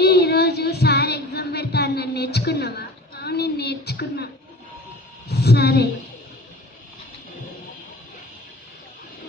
ఈరోజు sir exam పెడతాను, నన్ను నేర్చుకున్నావా? నేను నేర్చుకున్నా. సరే.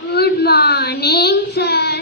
Good morning sir.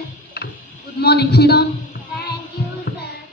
Good morning. Sit down. Thank you sir.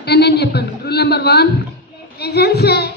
Attendance చెప్పండి. Roll number 1. Present sir.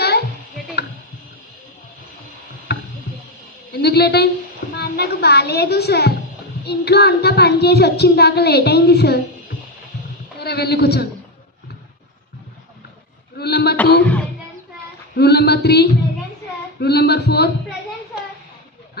Sir. ఎందుకు లేట్ అయింది? మా అన్నకు బాగాలేదు సార్. ఇంట్లో అంతా పని చేసి వచ్చిన దాకా లేట్ అయింది సార్. సరే, వెళ్ళి కూర్చోండి. Rule number 2. Rule number 3. Rule number 4.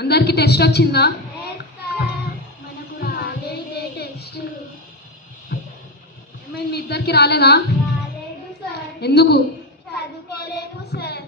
అందరికి టెస్ట్ వచ్చిందా? మనకు రాలేదే టెస్ట్. ఏమైంది, మీ ఇద్దరికి రాలేదా? రాలేదు సార్. ఎందుకు? చదువుకోలేదు సార్.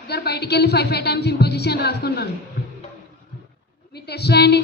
ఇద్దరు బయటికి వెళ్ళి 5 టైమ్స్ ఇంపోజిషన్ రాసుకుంటాను. మీ టెస్ట్ రాయండి.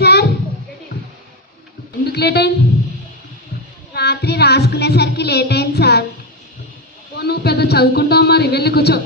సార్. ఎందుకు లేట్ అయింది? రాత్రి రాసుకునేసరికి లేట్ అయింది సార్. నువ్వు పెద్ద చదువుకుంటావు, మరి వెళ్ళి కూర్చో.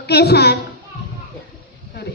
Okay sir. సరే.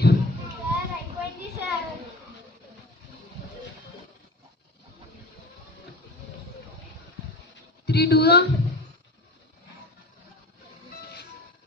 3 2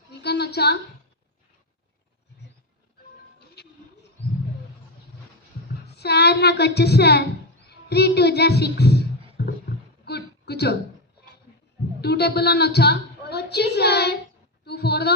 మీకన్నా వచ్చా? సార్ నాకు వచ్చు సార్. 3 2 6. గుడ్, కూర్చో. 2 టేబుల్ అన్న వచ్చా? వచ్చు సార్. 2 4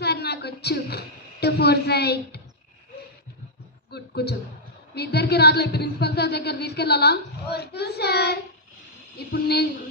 సార్ నాకు వచ్చు. 2 4 8. గుడ్, కూర్చో. మీ ఇద్దరికి రావట్లేదు, ప్రిన్సిపల్ సార్ దగ్గర తీసుకెళ్ళాలా? వద్దు సార్. ఇప్పుడు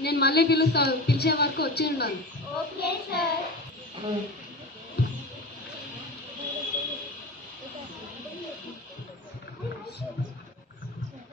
నేను మళ్ళీ పిలిచే వరకు వచ్చి ఉండాలి. Okay sir.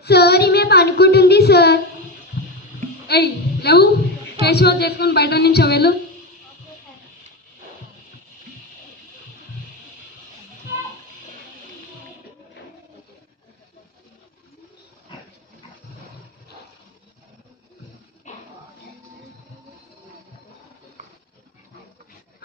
సార్ ఈమె పనుకుంటుంది సార్. ఏయ్ లేవు, ఫేస్ వాష్ చేసుకొని బయట నుంచి వెళ్ళు.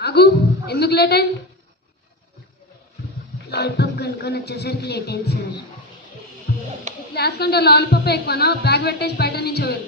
ఆగు, ఎందుకు లేట్ అయింది? లాలిపాప్ కనుక్కొని వచ్చేసరికి లేట్ అయింది సార్. క్లాస్ కంటే లాలిపాప్ ఎక్కువనా? బ్యాగ్ పెట్టేసి బయట నుంచి వెళ్ళు.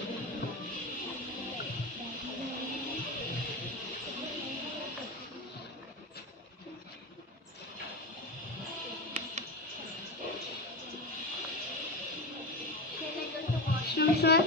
Washroom sir.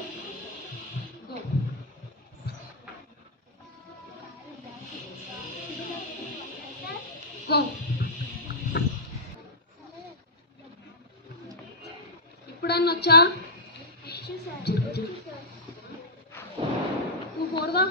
గో. ఇప్పుడన్నా వచ్చా? 2 4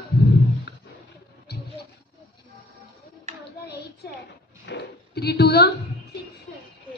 3 2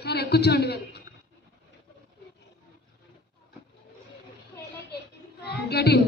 సరే, కూర్చోండి. వెళ్ళు. Get in.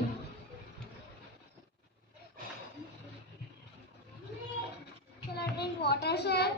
Water sir.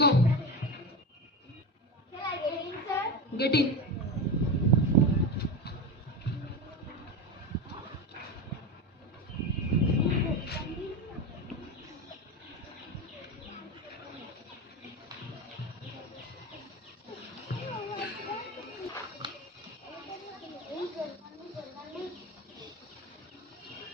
Go. Get in.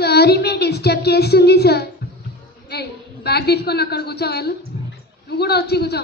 Sir ఈమె డిస్టర్బ్ చేస్తుంది సార్. ఏయ్, బ్యాగ్ తీసుకొని అక్కడ కూర్చో. వెళ్ళు. నువ్వు కూడా వచ్చి కూర్చో.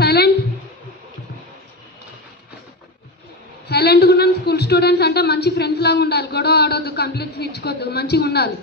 సైలెంట్. సైలెంట్గా ఉన్నాను. స్కూల్ స్టూడెంట్స్ అంటే మంచి ఫ్రెండ్స్ లాగా ఉండాలి. గొడవ ఆడొద్దు, కంప్లైంట్స్ ఇచ్చుకోవద్దు, మంచిగా ఉండాలి.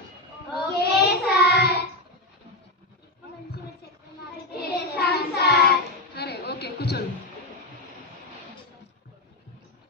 Okay sir. సరే, ఓకే. కూర్చోండి